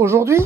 Aujourd'hui,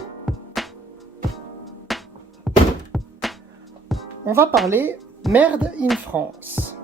on va parler Merde in France.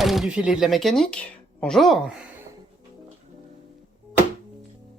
Amis du filet de la mécanique, bonjour.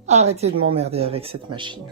Arrêtez de m'emmerder avec cette machine.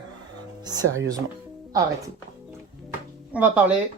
Sérieusement, arrêtez. On va parler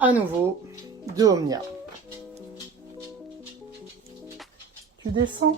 à nouveau de Omnia. Tu descends.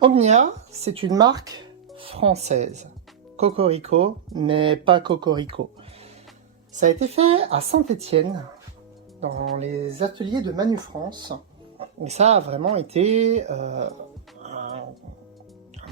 Omnia, c'est une marque française. Cocorico, mais pas Cocorico. Ça a été fait à Saint-Étienne, dans les ateliers de Manu France. Et ça a vraiment été un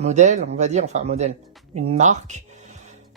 modèle, on va dire, enfin un modèle, une marque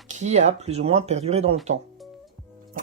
qui a plus ou moins perduré dans le temps.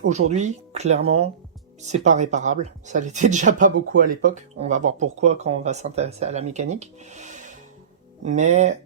Aujourd'hui, clairement, c'est pas réparable. Ça l'était déjà pas beaucoup à l'époque. On va voir pourquoi quand on va s'intéresser à la mécanique. Mais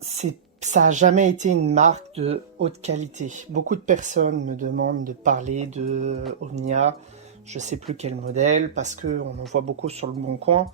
ça a jamais été une marque de haute qualité. Beaucoup de personnes me demandent de parler de Omnia, je sais plus quel modèle, parce qu'on en voit beaucoup sur le Bon Coin.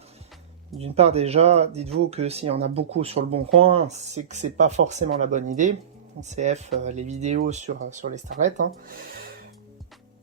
D'une part déjà, dites-vous que s'il y en a beaucoup sur le Bon Coin, c'est que c'est pas forcément la bonne idée. On CF les vidéos sur les starlets, hein.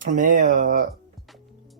Mais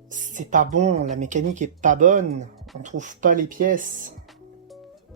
c'est pas bon, la mécanique est pas bonne, on trouve pas les pièces.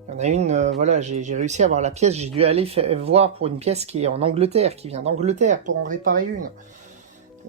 Il y en a une, voilà, j'ai réussi à avoir la pièce, j'ai dû aller voir pour une pièce qui est en Angleterre, qui vient d'Angleterre, pour en réparer une.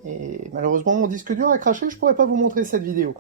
Et malheureusement, mon disque dur a craché, je pourrais pas vous montrer cette vidéo.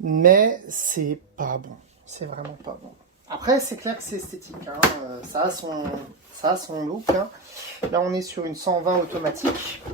Mais c'est pas bon, c'est vraiment pas bon. Après, c'est clair que c'est esthétique, hein. Ça a son look, hein. Là, on est sur une 120 automatique.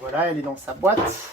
Voilà, elle est dans sa boîte.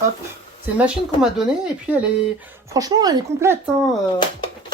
Hop, c'est une machine qu'on m'a donnée, et puis franchement, elle est complète, hein.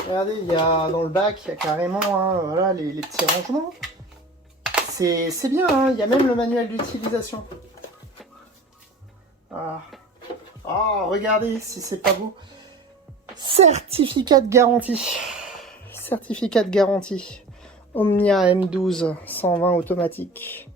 Regardez, il y a dans le bac, il y a carrément hein, voilà, les petits rangements. C'est bien, hein, il y a même le manuel d'utilisation. Voilà. Oh, regardez si c'est pas beau. Certificat de garantie. Certificat de garantie. Omnia M12 120 automatique.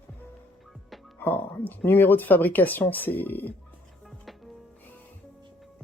Oh, numéro de fabrication, c'est...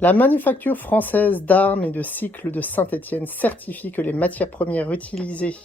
La manufacture française d'armes et de cycles de Saint-Étienne certifie que les matières premières utilisées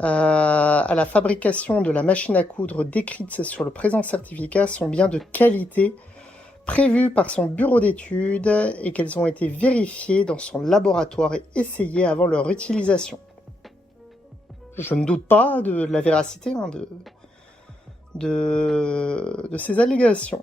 à la fabrication de la machine à coudre décrite sur le présent certificat sont bien de qualité, prévues par son bureau d'études et qu'elles ont été vérifiées dans son laboratoire et essayées avant leur utilisation. Je ne doute pas de la véracité hein, de ces allégations.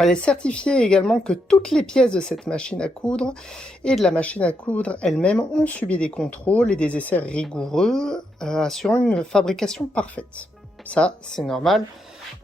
Elle est certifiée également que toutes les pièces de cette machine à coudre et de la machine à coudre elle-même ont subi des contrôles et des essais rigoureux assurant une fabrication parfaite. Ça, c'est normal.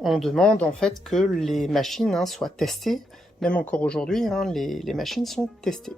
On demande en fait que les machines hein, soient testées. Même encore aujourd'hui, hein, les machines sont testées.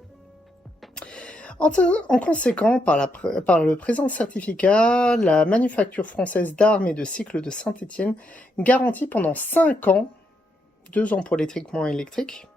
En conséquent, par le présent certificat, la manufacture française d'armes et de cycles de Saint-Étienne garantit pendant 5 ans 2 ans pour l'étriquement électrique,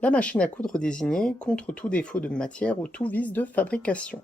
la machine à coudre désignée contre tout défaut de matière ou tout vice de fabrication.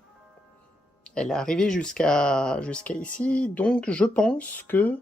Elle est arrivée jusqu'à ici, donc je pense que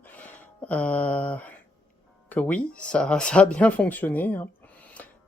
oui, ça a bien fonctionné. Hein.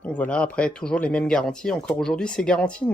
Donc voilà, après toujours les mêmes garanties. Encore aujourd'hui, ces garanties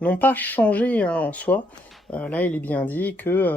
n'ont pas changé hein, en soi. Là, il est bien dit que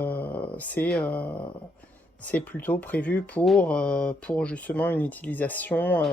c'est plutôt prévu pour justement une utilisation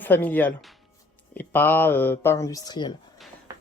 familiale et pas industrielle.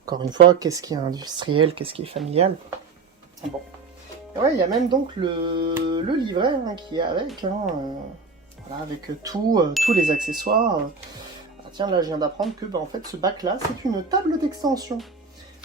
Encore une fois, qu'est-ce qui est industriel, qu'est-ce qui est familial? Bon. Et ouais, il y a même donc le livret hein, qui est avec, hein, voilà, avec tous les accessoires. Ah, tiens, là, je viens d'apprendre que en fait, ce bac-là, c'est une table d'extension.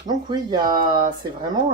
Donc oui, c'est vraiment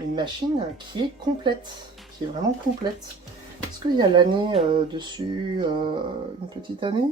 une machine qui est complète. Qui est vraiment complète. Est-ce qu'il y a l'année dessus, une petite année?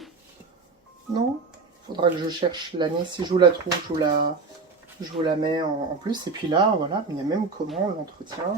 Non? Faudra que je cherche l'année. Si je vous la trouve, je vous la mets en plus. Et puis là, voilà, il y a même comment l'entretien,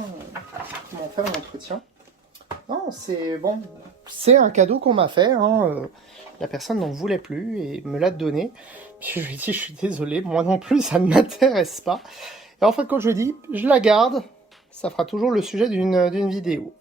comment faire l'entretien. Non, c'est bon. C'est un cadeau qu'on m'a fait. Hein, la personne n'en voulait plus et me l'a donné. Puis je lui ai dit, je suis désolé, moi non plus, ça ne m'intéresse pas. Et en fait, quand je lui ai dit, je la garde. Ça fera toujours le sujet d'une vidéo.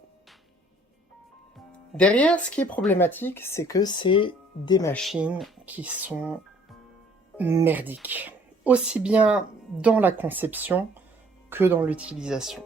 Derrière, ce qui est problématique, c'est que c'est des machines qui sont merdiques. Aussi bien dans la conception que dans l'utilisation.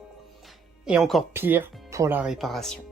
Et encore pire pour la réparation.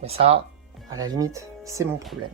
Mais ça, à la limite, c'est mon problème.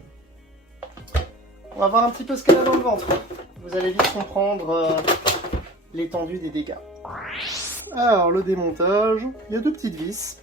On va voir un petit peu ce qu'elle a dans le ventre. Vous allez vite comprendre l'étendue des dégâts. Alors, le démontage, il y a 2 petites vis.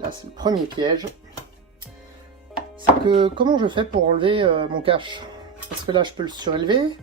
Là, c'est le premier piège. C'est que, comment je fais pour enlever mon cache? Parce que là, je peux le surélever,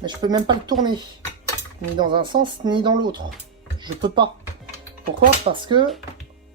mais je peux même pas le tourner. Ni dans un sens, ni dans l'autre. Je peux pas. Pourquoi? Parce que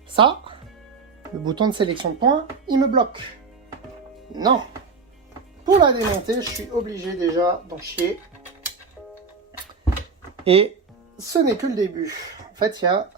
ça, le bouton de sélection de points, il me bloque. Non. Pour la démonter, je suis obligé déjà d'en chier. Et ce n'est que le début. En fait, il y a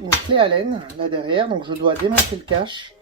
une clé Allen là derrière, donc je dois démonter le cache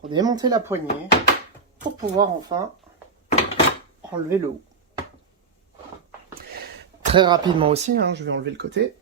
pour démonter la poignée pour pouvoir enfin enlever le haut. Très rapidement aussi, hein, je vais enlever le côté.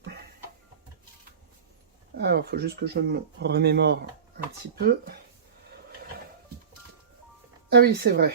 Alors, il faut juste que je me remémore un petit peu. Ah oui, c'est vrai.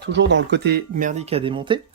Toujours dans le côté merdique à démonter.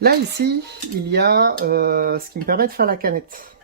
Là, ici, il y a ce qui me permet de faire la canette.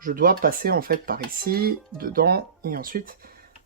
Je dois passer en fait par ici, dedans, et ensuite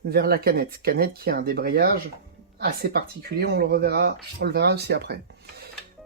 vers la canette. Canette qui a un débrayage assez particulier, on le verra aussi après.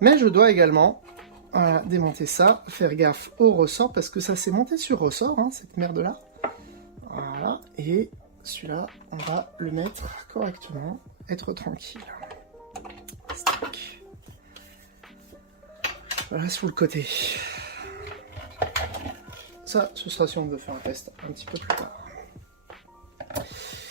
Mais je dois également démonter ça, faire gaffe au ressort, parce que ça s'est monté sur ressort, hein, cette merde-là. Voilà, et celui-là, on va le mettre correctement, être tranquille. Stick. Voilà, sous le côté. Ça, ce sera si on veut faire un test un petit peu plus tard.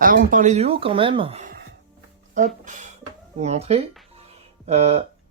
Avant de parler du haut, quand même, hop, vous montrer.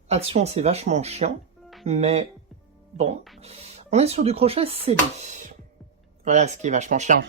Action, c'est vachement chiant, mais bon, on est sur du crochet CB. Voilà ce qui est vachement chiant.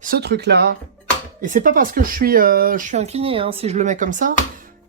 Ce truc-là, et c'est pas parce que je suis incliné, hein, si je le mets comme ça,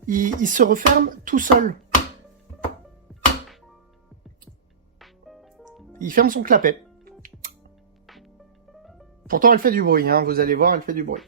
il se referme tout seul. Il ferme son clapet. Pourtant, elle fait du bruit, hein, vous allez voir, elle fait du bruit.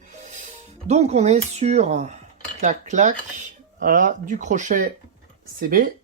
Donc, on est sur clac, clac, voilà, du crochet CB.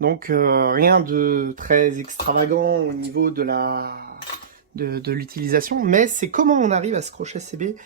Donc, rien de très extravagant au niveau de l'utilisation, mais c'est comment on arrive à ce crochet CB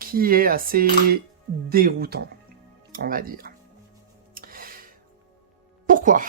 qui est assez déroutant, on va dire. Pourquoi?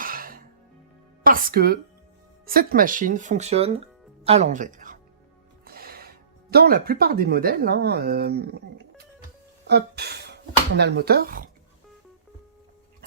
Parce que cette machine fonctionne à l'envers. Dans la plupart des modèles, hein, hop, on a le moteur.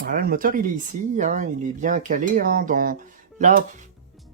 Voilà, le moteur, il est ici, hein, il est bien calé. Hein, dans... Là,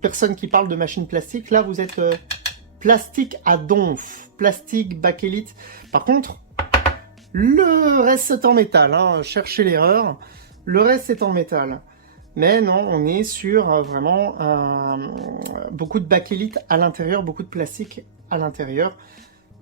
personne qui parle de machine plastique, là, vous êtes plastique à donf, plastique bakélite. Par contre, le reste, c'est en métal. Hein, cherchez l'erreur. Le reste, c'est en métal. Mais non, on est sur vraiment beaucoup de bakélite à l'intérieur, beaucoup de plastique à l'intérieur.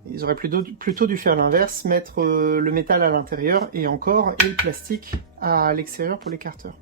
Ils auraient plutôt dû faire l'inverse, mettre le métal à l'intérieur et le plastique à l'extérieur pour l'écarteur.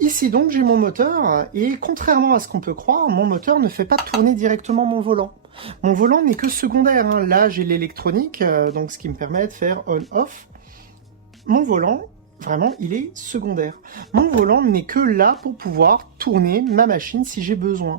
Ici donc j'ai mon moteur et contrairement à ce qu'on peut croire, mon moteur ne fait pas tourner directement mon volant. Mon volant n'est que secondaire. Hein. Là j'ai l'électronique, donc ce qui me permet de faire on-off. Mon volant, vraiment, il est secondaire. Mon volant n'est que là pour pouvoir tourner ma machine si j'ai besoin.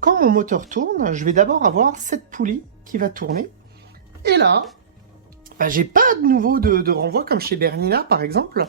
Quand mon moteur tourne, je vais d'abord avoir cette poulie qui va tourner. Et là, bah, j'ai pas de nouveau de renvoi comme chez Bernina par exemple.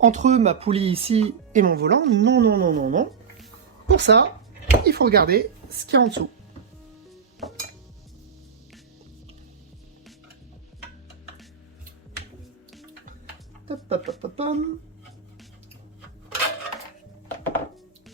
Entre ma poulie ici et mon volant, non, non, non, non, non. Pour ça, il faut regarder ce qu'il y a en dessous. Hop, hop, hop, hop, hop.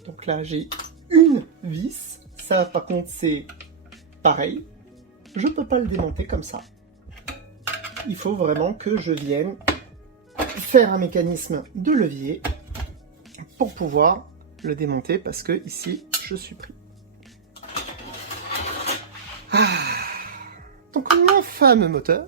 Donc là, j'ai une vis. Ça, par contre, c'est pareil. Je ne peux pas le démonter comme ça. Il faut vraiment que je vienne faire un mécanisme de levier pour pouvoir le démonter parce que ici, je suis pris. Ah. Donc, mon fameux moteur.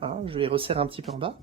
Ah, je vais resserrer un petit peu en bas.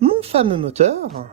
Mon fameux moteur,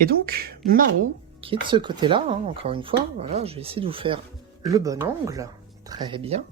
Et donc, ma roue, qui est de ce côté-là, hein, encore une fois, voilà, je vais essayer de vous faire le bon angle. Très bien.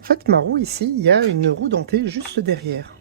En fait, ma roue, ici, il y a une roue dentée juste derrière.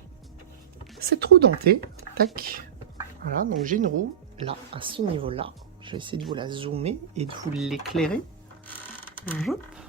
Cette roue dentée, tac, voilà, donc j'ai une roue, là, à ce niveau-là. Je vais essayer de vous la zoomer et de vous l'éclairer.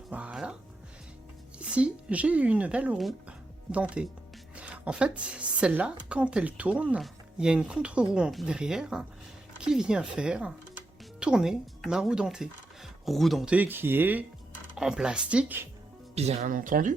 Voilà. Ici, j'ai une belle roue dentée. En fait, celle-là, quand elle tourne, il y a une contre-roue derrière qui vient faire tourner ma roue dentée. Roue dentée qui est en plastique, bien entendu,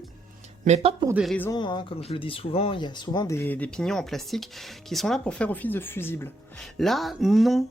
mais pas pour des raisons, hein, comme je le dis souvent, il y a souvent des pignons en plastique qui sont là pour faire office de fusible. Là, non.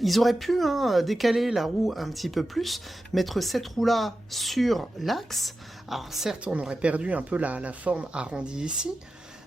Ils auraient pu décaler la roue un petit peu plus, mettre cette roue-là sur l'axe. Alors certes, on aurait perdu un peu la forme arrondie ici,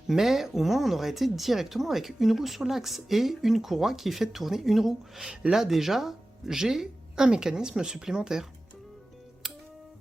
mais au moins on aurait été directement avec une roue sur l'axe et une courroie qui fait tourner une roue. Là déjà, j'ai un mécanisme supplémentaire.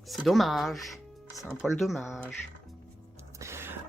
C'est dommage, c'est un poil dommage.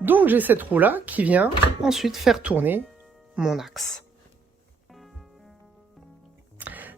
Donc j'ai cette roue-là qui vient ensuite faire tourner mon axe.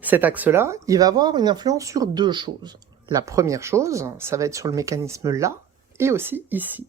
Cet axe-là, il va avoir une influence sur deux choses. La première chose, ça va être sur le mécanisme là, et aussi ici.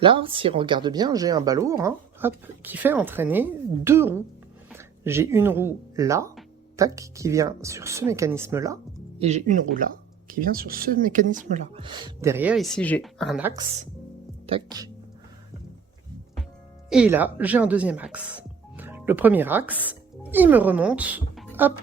Là, si on regarde bien, j'ai un balourd, hein, hop, qui fait entraîner deux roues. J'ai une roue là, tac, qui vient sur ce mécanisme-là, et j'ai une roue là, qui vient sur ce mécanisme-là. Derrière, ici, j'ai un axe, tac, et là, j'ai un deuxième axe. Le premier axe, il me remonte, hop,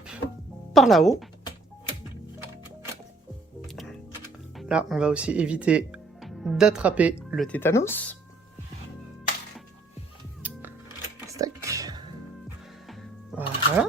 par là-haut. Là, on va aussi éviter d'attraper le tétanos. Stack. Voilà.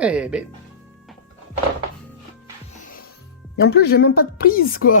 Eh ben. Et en plus, j'ai même pas de prise, quoi.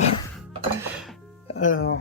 Alors,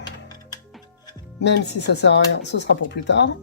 même si ça sert à rien, ce sera pour plus tard.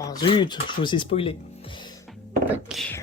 Ah zut, je vous ai spoilé. Tac.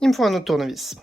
Il me faut un autre tournevis.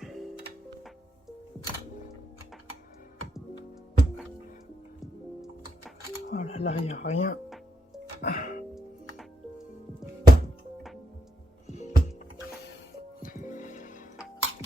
Voilà, là, il n'y a rien.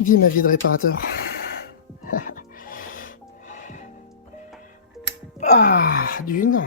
Vie ma vie de réparateur. Ah, d'une.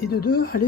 Et de deux, allez.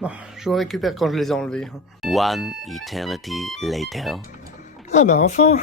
Bon, je vous récupère quand je les ai enlevés. One eternity later. Ah bah enfin.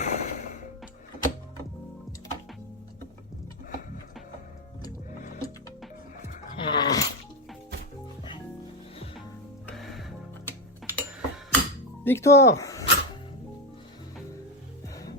Victoire.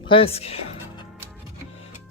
Presque.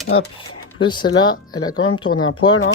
Hop. Plus celle-là, elle a quand même tourné un poil. Hein.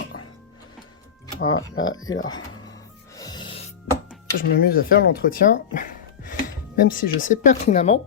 Voilà, et là. Je m'amuse à faire l'entretien, même si je sais pertinemment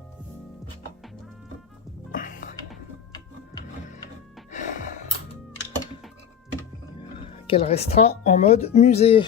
qu'elle restera en mode musée.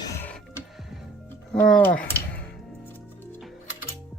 Voilà.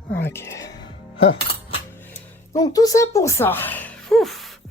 Ok. Ah. Donc tout ça pour ça. Ouf.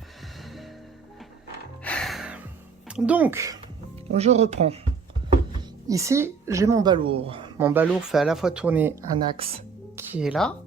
Donc, je reprends. Ici, j'ai mon balourd. Mon balourd fait à la fois tourner un axe qui est là,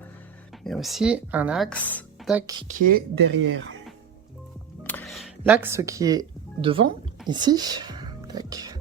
mais aussi un axe tac, qui est derrière. L'axe qui est devant, ici, tac,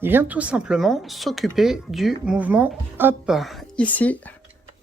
il vient tout simplement s'occuper du mouvement, hop, ici,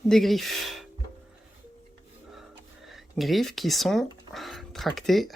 des griffes. Griffes qui sont tractées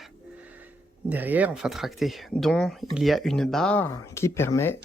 derrière, enfin tractées, dont il y a une barre qui permet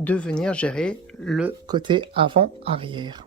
de venir gérer le côté avant-arrière.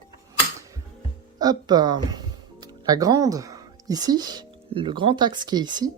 Hop, la grande, ici, le grand axe qui est ici,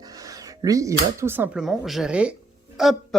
lui, il va tout simplement gérer hop,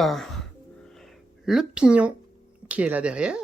le pignon qui est là derrière,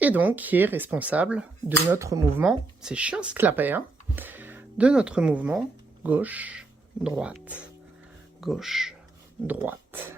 et donc qui est responsable de notre mouvement, c'est chiant ce clapet, hein, de notre mouvement gauche, droite, gauche, droite.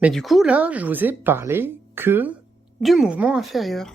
Mais du coup, là, je vous ai parlé que du mouvement inférieur.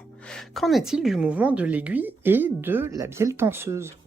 Qu'en est-il du mouvement de l'aiguille et de la bielle tenseuse?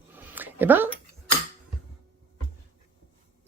Eh ben,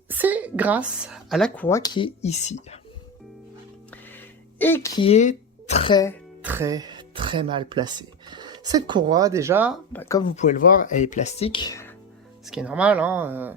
c'est grâce à la courroie qui est ici. Et qui est très, très, très mal placée. Cette courroie, déjà, comme vous pouvez le voir, elle est plastique. Ce qui est normal, hein.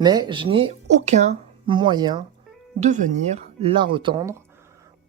Mais je n'ai aucun moyen de venir la retendre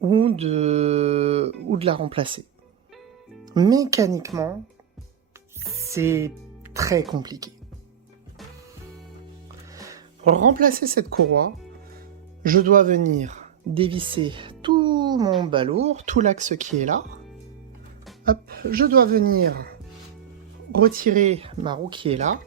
ou de la remplacer. Mécaniquement, c'est très compliqué. Pour remplacer cette courroie, je dois venir dévisser tout mon balourd, tout l'axe qui est là. Hop, je dois venir retirer ma roue qui est là.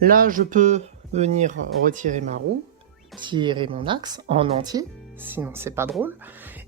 Là, je peux venir retirer ma roue, tirer mon axe en entier, sinon c'est pas drôle.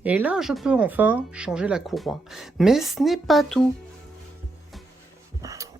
Et là, je peux enfin changer la courroie. Mais ce n'est pas tout.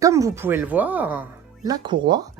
Comme vous pouvez le voir, la courroie,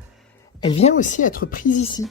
elle vient aussi être prise ici.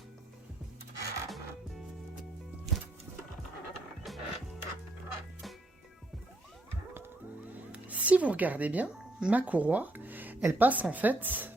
Si vous regardez bien, ma courroie, elle passe en fait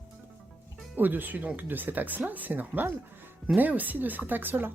au-dessus donc de cet axe-là, c'est normal, mais aussi de cet axe-là.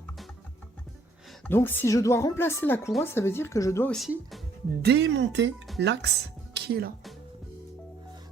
Donc si je dois remplacer la courroie, ça veut dire que je dois aussi démonter l'axe qui est là.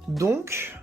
Donc,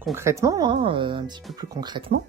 concrètement, un petit peu plus concrètement,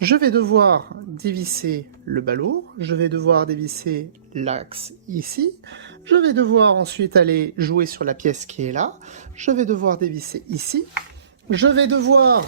je vais devoir dévisser le balourd, je vais devoir dévisser l'axe ici, je vais devoir ensuite aller jouer sur la pièce qui est là, je vais devoir dévisser ici, je vais devoir,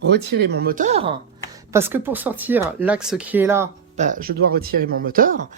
retirer mon moteur, parce que pour sortir l'axe qui est là, je dois retirer mon moteur.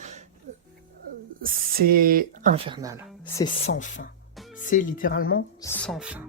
C'est infernal, c'est sans fin, c'est littéralement sans fin.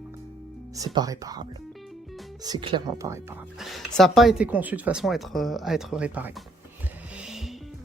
C'est pas réparable. C'est clairement pas réparable. Ça n'a pas été conçu de façon à être réparé.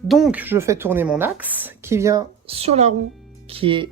Donc, je fais tourner mon axe qui vient sur la roue qui est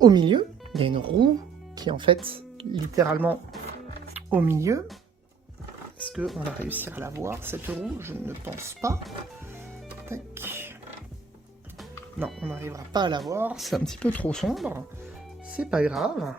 au milieu. Il y a une roue qui est en fait littéralement au milieu. Est-ce qu'on va réussir à la voir, cette roue? Je ne pense pas. Tac. Non, on n'arrivera pas à la voir. C'est un petit peu trop sombre. C'est pas grave.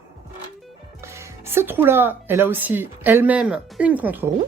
Cette roue-là, elle a aussi elle-même une contre-roue,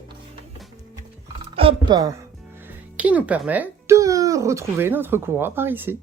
hop, qui nous permet de retrouver notre courroie par ici.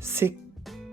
C'est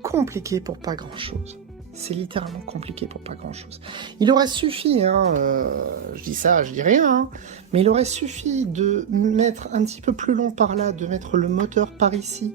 compliqué pour pas grand-chose. C'est littéralement compliqué pour pas grand-chose. Il aurait suffi, je dis ça, je dis rien, mais il aurait suffi de mettre un petit peu plus long par là, de mettre le moteur par ici,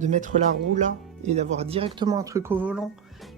de mettre la roue là, et d'avoir directement un truc au volant,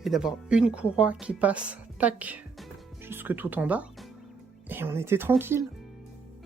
et d'avoir une courroie qui passe, tac, jusque tout en bas, et on était tranquille.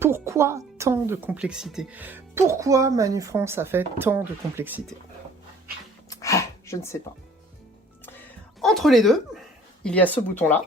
Pourquoi tant de complexité? Pourquoi Manu France a fait tant de complexité? Je ne sais pas. Entre les deux, il y a ce bouton-là,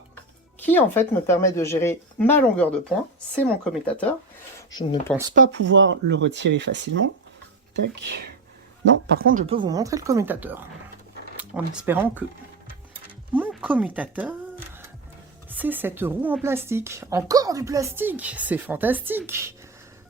qui en fait me permet de gérer ma longueur de poing, c'est mon commutateur. Je ne pense pas pouvoir le retirer facilement. Tac. Non, par contre, je peux vous montrer le commutateur, en espérant que mon commutateur, c'est cette roue en plastique. Encore du plastique, c'est fantastique.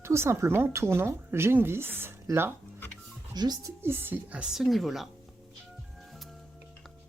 Tout simplement, tournant, j'ai une vis, là, juste ici, à ce niveau-là.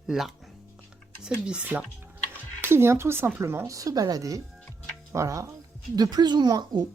Là. Cette vis-là, qui vient tout simplement se balader, voilà, de plus ou moins haut.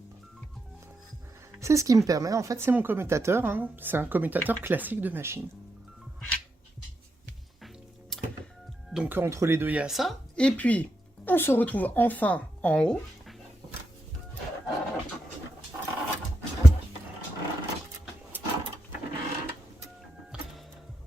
C'est ce qui me permet, en fait, c'est mon commutateur, c'est un commutateur classique de machine. Donc entre les deux, il y a ça. Et puis, on se retrouve enfin en haut.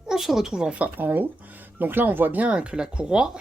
On se retrouve enfin en haut. Donc là, on voit bien que la courroie,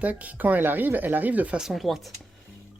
tac, quand elle arrive de façon droite.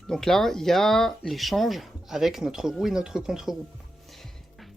Donc là, il y a l'échange avec notre roue et notre contre-roue.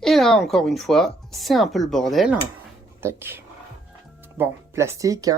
Et là, encore une fois, c'est un peu le bordel. Tac. Bon, plastique,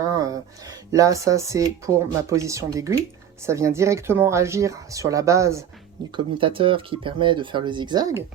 Là, ça, c'est pour ma position d'aiguille. Ça vient directement agir sur la base du commutateur qui permet de faire le zigzag.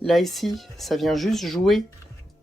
Là ici, ça vient juste jouer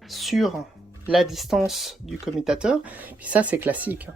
sur la distance du commutateur. Puis ça, c'est classique.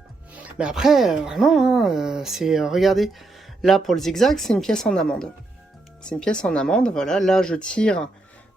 Mais après, vraiment, c'est... regardez, là pour le zigzag, c'est une pièce en amande. C'est une pièce en amande, voilà. Là, je tire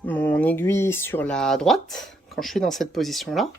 mon aiguille sur la droite, quand je suis dans cette position-là.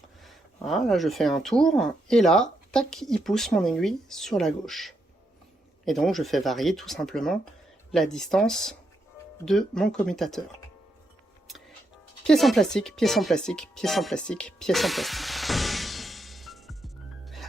Voilà, là, je fais un tour, et là, tac, il pousse mon aiguille sur la gauche. Et donc, je fais varier tout simplement la distance de mon commutateur. Pièce en plastique, pièce en plastique, pièce en plastique, pièce en plastique.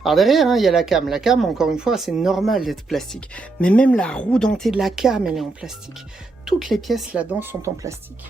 Alors derrière, il y a la cam. La cam, encore une fois, c'est normal d'être plastique. Mais même la roue dentée de la cam, elle est en plastique. Toutes les pièces là-dedans sont en plastique.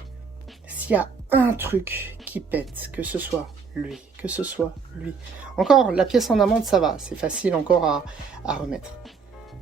S'il y a un truc qui pète, que ce soit lui, que ce soit lui. Encore, la pièce en amande, ça va. C'est facile encore à remettre.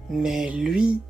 Mais lui,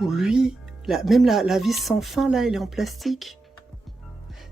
ou lui, même la vis sans fin, là, elle est en plastique.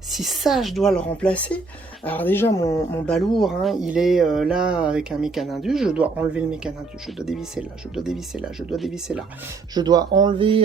Si ça, je dois le remplacer, alors déjà, mon balourd, il est là avec un mécanindus, je dois enlever le mécanindus, je dois dévisser là, je dois dévisser là, je dois dévisser là. Je dois enlever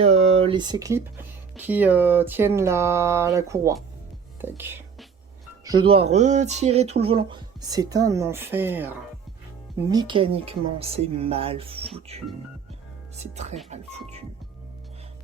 les C-clips qui tiennent la courroie. Tac. Je dois retirer tout le volant. C'est un enfer. Mécaniquement, c'est mal foutu. C'est très mal foutu.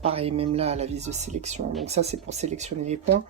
Pareil, même là, la vis de sélection. Donc ça, c'est pour sélectionner les points.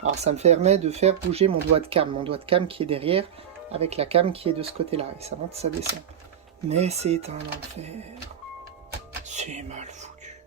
Alors ça me permet de faire bouger mon doigt de cam qui est derrière, avec la cam qui est de ce côté-là, et ça monte, ça descend. Mais c'est un enfer. C'est mal foutu.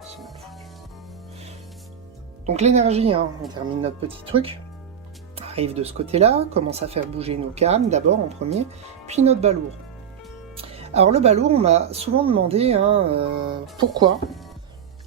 C'est mal foutu. Donc l'énergie, on termine notre petit truc, arrive de ce côté-là, commence à faire bouger nos cams d'abord en premier, puis notre balourd. Alors le balourd, on m'a souvent demandé pourquoi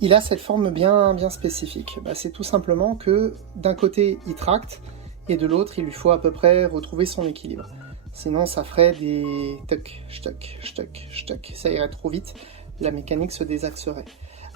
il a cette forme bien spécifique. C'est tout simplement que d'un côté il tracte et de l'autre il lui faut à peu près retrouver son équilibre. Sinon ça ferait des toc, chtoc, chtoc, chtoc. Ça irait trop vite, la mécanique se désaxerait.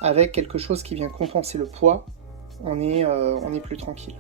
Avec quelque chose qui vient compenser le poids, on est plus tranquille.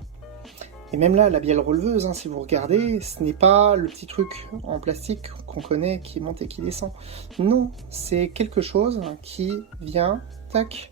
Et même là, la bielle releveuse, si vous regardez, ce n'est pas le petit truc en plastique qu'on connaît qui monte et qui descend. Non, c'est quelque chose qui vient, tac,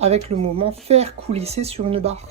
avec le mouvement, faire coulisser sur une barre.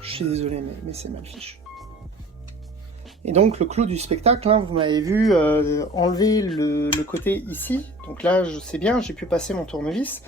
Je suis désolé, mais c'est mal fichu. Et donc le clou du spectacle, vous m'avez vu enlever le côté ici. Donc là, je sais bien, j'ai pu passer mon tournevis.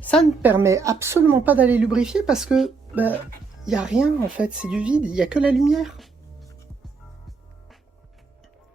Ça ne permet absolument pas d'aller lubrifier parce que il n'y a rien en fait, c'est du vide, il n'y a que la lumière.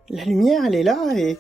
La lumière, elle est là et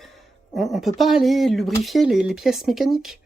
on ne peut pas aller lubrifier les pièces mécaniques.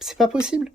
C'est pas possible.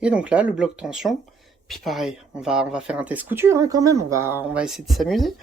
Et donc là, le bloc tension, puis pareil, on va faire un test couture quand même, on va essayer de s'amuser.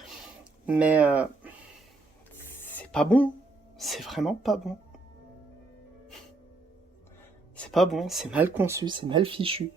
Mais c'est pas bon, c'est vraiment pas bon. C'est pas bon, c'est mal conçu, c'est mal fichu.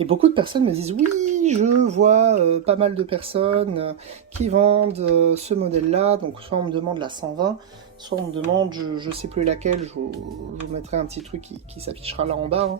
Et beaucoup de personnes me disent, oui, je vois pas mal de personnes qui vendent ce modèle-là, donc soit on me demande la 120, soit on me demande, je sais plus laquelle, je vous mettrai un petit truc qui s'affichera là en bas.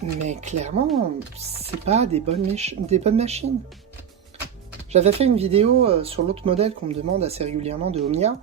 Mais clairement, c'est pas des bonnes machines. J'avais fait une vidéo sur l'autre modèle qu'on me demande assez régulièrement de Omnia,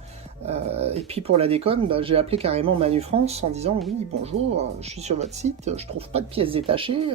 et puis pour la déconne, j'ai appelé carrément Manu France en disant, oui, bonjour, je suis sur votre site, je trouve pas de pièces détachées.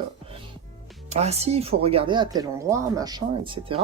Ah si, il faut regarder à tel endroit, machin, etc.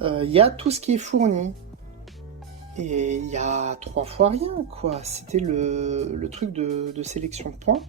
Il y a tout ce qui est fourni. Et il y a 3 fois rien, quoi. C'était le truc de sélection de points.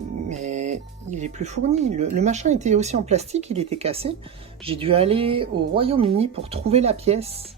Mais il est plus fourni. Le machin était aussi en plastique, il était cassé. J'ai dû aller au Royaume-Uni pour trouver la pièce.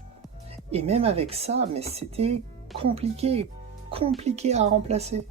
Et même avec ça, mais c'était compliqué à remplacer.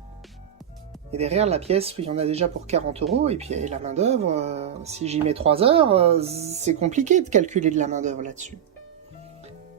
Et derrière la pièce, il y en a déjà pour 40 €, et puis la main d'œuvre, si j'y mets 3 heures, c'est compliqué de calculer de la main d'œuvre là-dessus.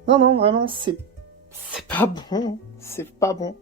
Non, vraiment, c'est pas bon, c'est pas bon.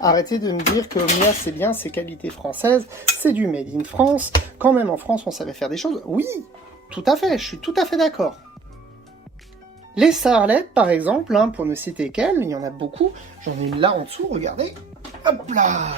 Arrêtez de me dire que Omnia c'est bien, c'est qualité française, c'est du made in France, quand même en France on savait faire des choses. Oui, tout à fait, je suis tout à fait d'accord. Les Starlet, par exemple, pour ne citer qu'elles, il y en a beaucoup. J'en ai une là en dessous, regardez. Hop là.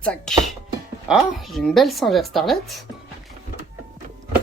Tac. Ah, j'ai une belle Singer Starlet.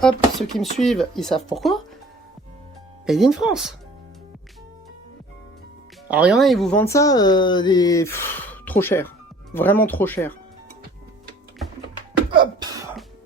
Hop, ceux qui me suivent, ils savent pourquoi. Made in France. Alors il y en a, ils vous vendent ça trop cher. vraiment trop cher. Hop.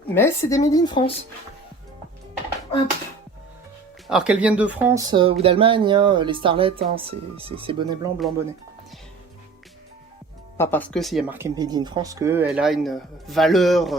Mais c'est des made in France. Hop. Alors qu'elles viennent de France ou d'Allemagne, hein, les starlettes, hein, c'est bonnet blanc, blanc bonnet. Pas parce que s'il y a marqué made in France qu'elle a une valeur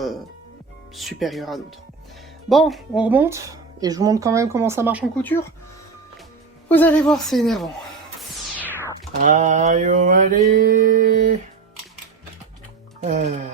supérieure à d'autres. Bon, on remonte, et je vous montre quand même comment ça marche en couture. Vous allez voir, c'est énervant. Aïe, oh, allez. On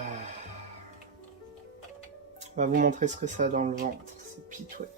va vous montrer ce que ça a dans le ventre. C'est pitoyable.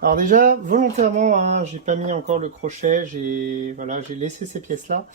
Alors déjà, volontairement, hein, j'ai pas mis encore le crochet. J'ai laissé ces pièces-là.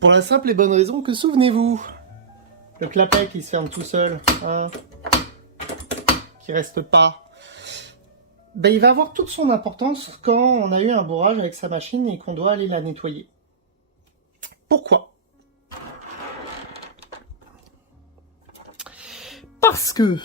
Pour la simple et bonne raison que, souvenez-vous, le clapet qui se ferme tout seul, hein, qui reste pas, ben, il va avoir toute son importance quand on a eu un bourrage avec sa machine et qu'on doit aller la nettoyer. Pourquoi ? Parce que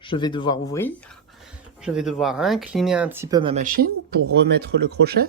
je vais devoir ouvrir, je vais devoir incliner un petit peu ma machine pour remettre le crochet.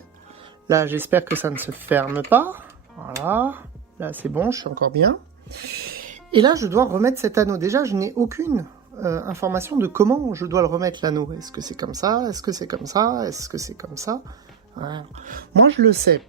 Là, j'espère que ça ne se ferme pas. Voilà, là c'est bon, je suis encore bien. Et là, je dois remettre cet anneau. Déjà, je n'ai aucune information de comment je dois le remettre, l'anneau. Est-ce que c'est comme ça ? Est-ce que c'est comme ça ? Est-ce que c'est comme ça ? Ouais. Moi, je le sais.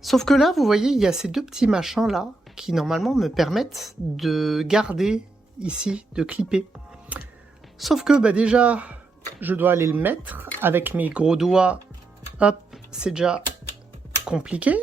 Sauf que là, vous voyez, il y a ces deux petits machins là qui, normalement, me permettent de garder ici, de clipper. Sauf que, bah, déjà, je dois aller le mettre avec mes gros doigts. Hop, c'est déjà compliqué.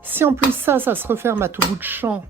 Si en plus ça se referme à tout bout de champ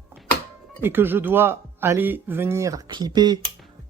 et que je dois aller venir clipper,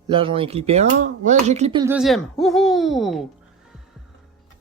là j'en ai clippé un, ouais j'ai clippé le deuxième, wouhou!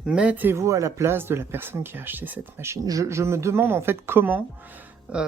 Mettez-vous à la place de la personne qui a acheté cette machine. Je me demande en fait comment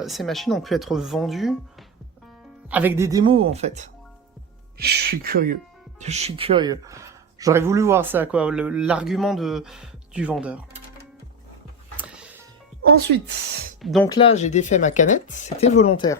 ces machines ont pu être vendues avec des démos en fait. Je suis curieux. J'aurais voulu voir ça, quoi, l'argument du vendeur. Ensuite, donc là, j'ai défait ma canette, c'était volontaire.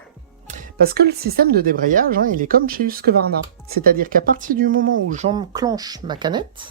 Parce que le système de débrayage, hein, il est comme chez Husqvarna. C'est-à-dire qu'à partir du moment où j'enclenche ma canette,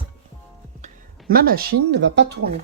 ma machine ne va pas tourner.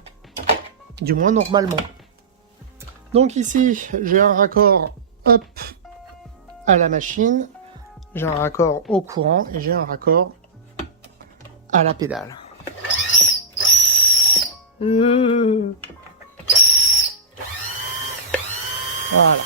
Du moins normalement. Donc ici, j'ai un raccord, hop, à la machine, j'ai un raccord au courant et j'ai un raccord à la pédale. Voilà.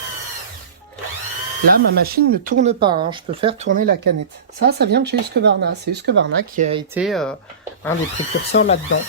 Là, ma machine ne tourne pas, hein. Je peux faire tourner la canette. Ça vient de chez Husqvarna. C'est Husqvarna qui a été un des précurseurs là-dedans.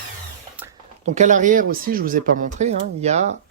Donc à l'arrière aussi, je vous ai pas montré, hein, il y a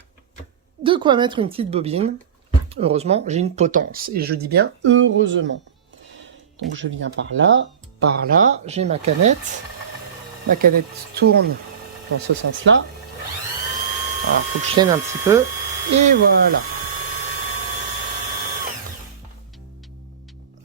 de quoi mettre une petite bobine. Heureusement, j'ai une potence. Et je dis bien heureusement. Donc je viens par là, j'ai ma canette. Ma canette tourne dans ce sens-là. Alors, faut que je tienne un petit peu. Et voilà.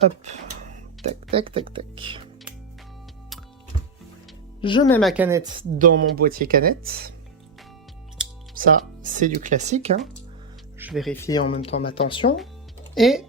Hop, tac, tac, tac, tac. Je mets ma canette dans mon boîtier canette. Ça, c'est du classique, hein. Je vérifie en même temps ma tension. Et...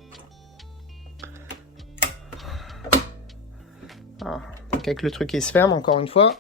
ah, donc avec le truc qui se ferme, encore une fois,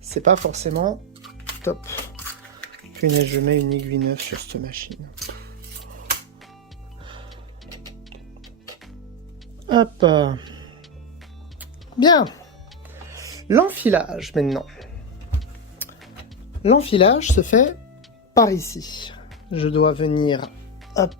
c'est pas forcément top. Punaise, je mets une aiguille neuve sur cette machine. Hop. Bien. L'enfilage maintenant. L'enfilage se fait par ici. Je dois venir, hop,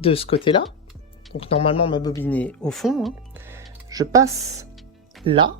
de ce côté-là. Donc normalement ma bobine est au fond, hein. Je passe là.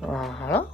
Voilà.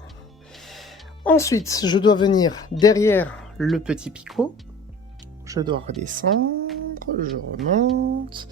Ensuite, je dois venir derrière le petit picot. Je dois redescendre, je remonte.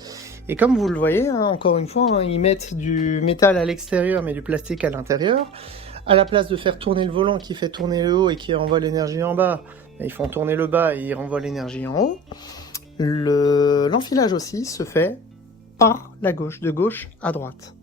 Et comme vous le voyez, hein, encore une fois, hein, ils mettent du métal à l'extérieur mais du plastique à l'intérieur. À la place de faire tourner le volant qui fait tourner le haut et qui renvoie l'énergie en bas, ils font tourner le bas et ils renvoient l'énergie en haut. L'enfilage aussi se fait par la gauche, de gauche à droite.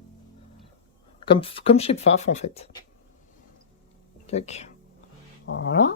Comme chez Pfaff en fait. Tac. Voilà.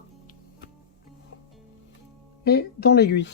Et dans l'aiguille.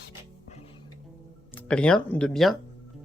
Rien de bien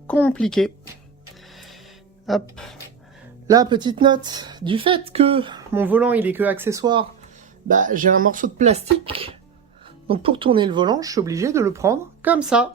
compliqué. Hop. La petite note, du fait que mon volant il est que accessoire, bah, j'ai un morceau de plastique Donc pour tourner le volant, je suis obligé de le prendre comme ça.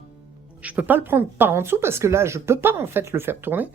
Je peux pas le prendre par en dessous parce que là, je peux pas en fait le faire tourner.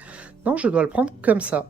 Non, je dois le prendre comme ça.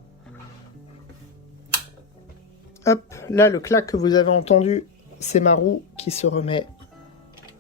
Hop, là, le clac que vous avez entendu, c'est ma roue qui se remet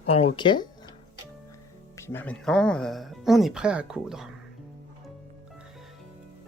en OK. Puis bah, maintenant, on est prêt à coudre.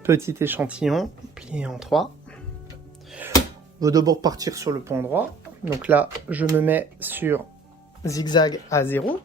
Petit échantillon, plié en 3. On va d'abord partir sur le point droit. Donc là, je me mets sur zigzag à 0.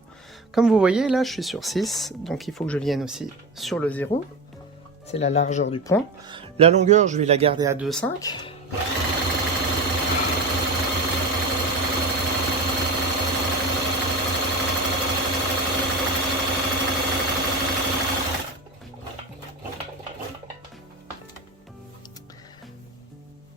Comme vous voyez, là, je suis sur 6. Donc il faut que je vienne aussi sur le 0. C'est la largeur du point. La longueur, je vais la garder à 2,5.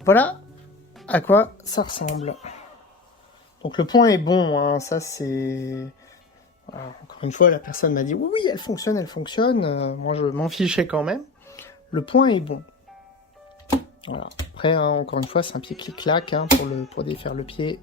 Voilà à quoi ça ressemble. Donc le point est bon, hein, ça c'est... Voilà, encore une fois, la personne m'a dit oui, oui, elle fonctionne, elle fonctionne. Moi, je m'en fichais quand même. Le point est bon. Voilà. Après, hein, encore une fois, c'est un pied clic-clac hein, pour défaire le pied.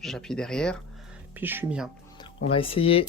J'appuie derrière, puis je suis bien. On va essayer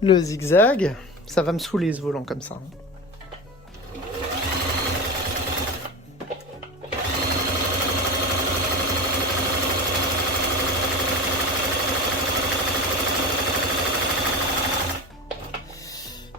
le zigzag. Ça va me saouler ce volant comme ça. Hein.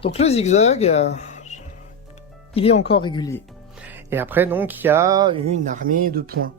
Donc le zigzag, il est encore régulier. Et après, donc, il y a une armée de points.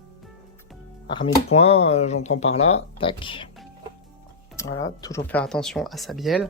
Armée de points, j'entends par là, tac. Voilà, toujours faire attention à sa bielle.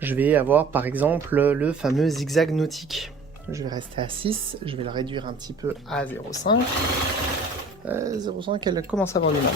Je vais avoir, par exemple, le fameux zigzag nautique. Je vais rester à 6, je vais le réduire un petit peu à 0,5. 0,5, elle commence à avoir du mal.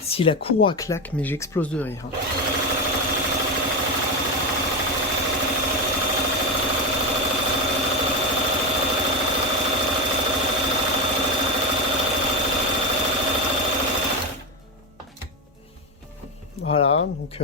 Si la courroie claque, mais j'explose de rire. Hein. Voilà, donc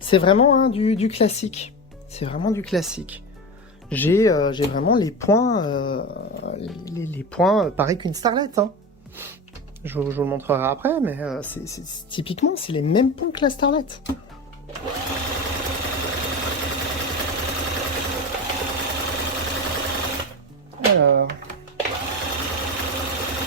c'est vraiment hein, du classique. C'est vraiment du classique. J'ai vraiment les points, les points pareil qu'une Starlet. Hein. Je vous le montrerai après, mais typiquement, c'est les mêmes points que la Starlet.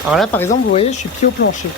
Alors là, par exemple, vous voyez, je suis pied au plancher.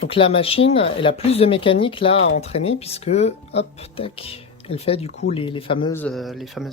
Donc la machine, elle a plus de mécanique là à entraîner puisque, hop, tac, elle fait du coup les fameuses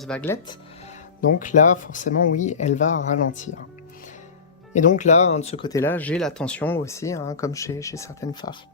vaguelettes. Donc là, forcément, oui, elle va ralentir. Et donc là, hein, de ce côté-là, j'ai la tension aussi, hein, comme chez certaines FAF.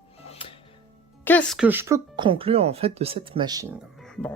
Qu'est-ce que je peux conclure en fait de cette machine? Bon,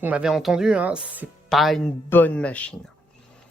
on m'avait entendu, hein, c'est pas une bonne machine.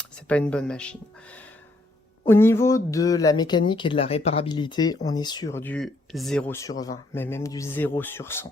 C'est pas une bonne machine. Au niveau de la mécanique et de la réparabilité, on est sur du 0 sur 20, mais même du 0 sur 100.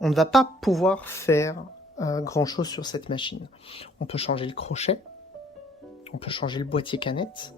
On ne va pas pouvoir faire grand-chose sur cette machine. On peut changer le crochet, on peut changer le boîtier canette.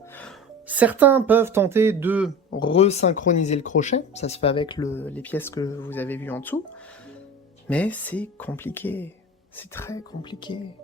Certains peuvent tenter de resynchroniser le crochet, ça se fait avec les pièces que vous avez vues en dessous, mais c'est compliqué, c'est très compliqué.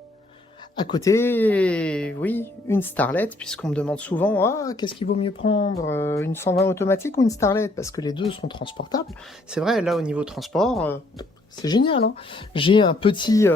À côté, oui, une Starlet, puisqu'on me demande souvent ah, qu'est-ce qu'il vaut mieux prendre, une 120 automatique ou une Starlet, parce que les deux sont transportables. C'est vrai, là, au niveau transport, c'est génial. Hein. J'ai un petit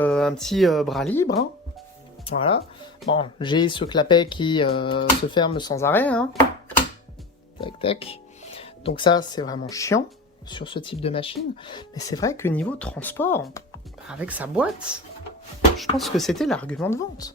bras libre. Hein. Voilà. Bon, j'ai ce clapet qui se ferme sans arrêt. Hein. Tac, tac. Donc ça, c'est vraiment chiant sur ce type de machine. Mais c'est vrai que niveau transport, avec sa boîte... Je pense que c'était l'argument de vente.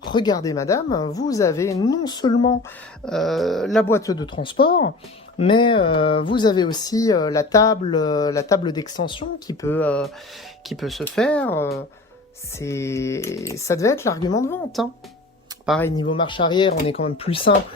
Regardez madame, vous avez non seulement la boîte de transport, mais vous avez aussi la table d'extension qui peut se faire. Ça devait être l'argument de vente. Hein. Pareil, niveau marche arrière, on est quand même plus simple.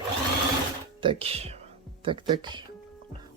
Tac, tac, tac.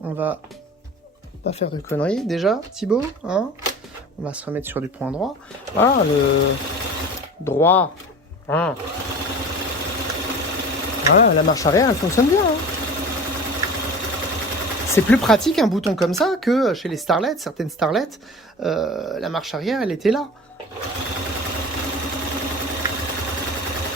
On va pas faire de conneries déjà, Thibaut, hein. On va se remettre sur du point droit. Voilà, le droit. Hein. Voilà, la marche arrière, elle fonctionne bien. Hein. C'est plus pratique un bouton comme ça que chez les Starlet, certaines Starlet, la marche arrière, elle était là.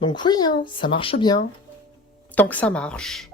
Donc oui, hein, ça marche bien. Tant que ça marche.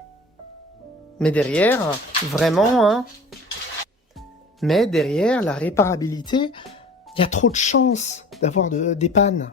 Mais derrière, vraiment, hein, mais derrière, la réparabilité, il y a trop de chances d'avoir des pannes.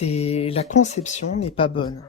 La conception n'est pas bonne.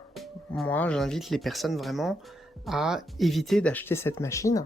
Moi, j'invite les personnes vraiment à éviter d'acheter cette machine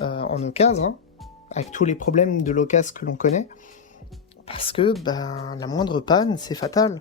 en occasion, hein, avec tous les problèmes de l'occasion que l'on connaît, parce que la moindre panne, c'est fatal.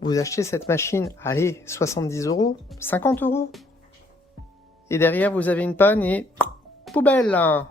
Vous achetez cette machine, allez, 70 €, 50 €, et derrière vous avez une panne et poubelle là.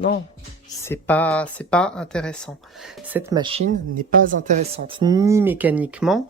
Non, c'est pas intéressant. Cette machine n'est pas intéressante, ni mécaniquement,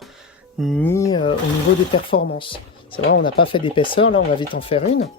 ni au niveau des performances. C'est vrai, on n'a pas fait d'épaisseur, là on va vite en faire une.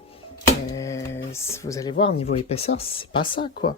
Et vous allez voir, niveau épaisseur, c'est pas ça quoi.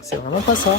C'est vraiment pas ça.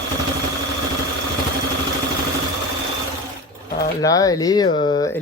Là, elle est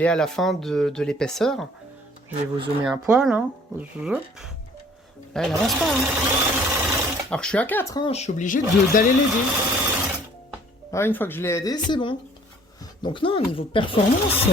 à la fin de l'épaisseur. Je vais vous zoomer un poil. Hein. Là, elle avance pas. Hein. Alors que je suis à 4, hein. Je suis obligé d'aller l'aider. Une fois que je l'ai aidé, c'est bon. Donc non, niveau performance...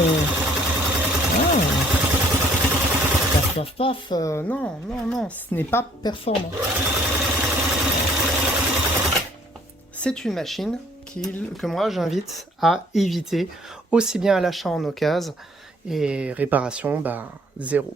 Paf, paf, non, ce n'est pas performant. C'est une machine que moi j'invite à éviter, aussi bien à l'achat en occasion et réparation, 0.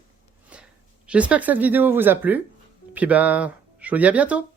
J'espère que cette vidéo vous a plu, puis je vous dis à bientôt.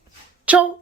Ciao!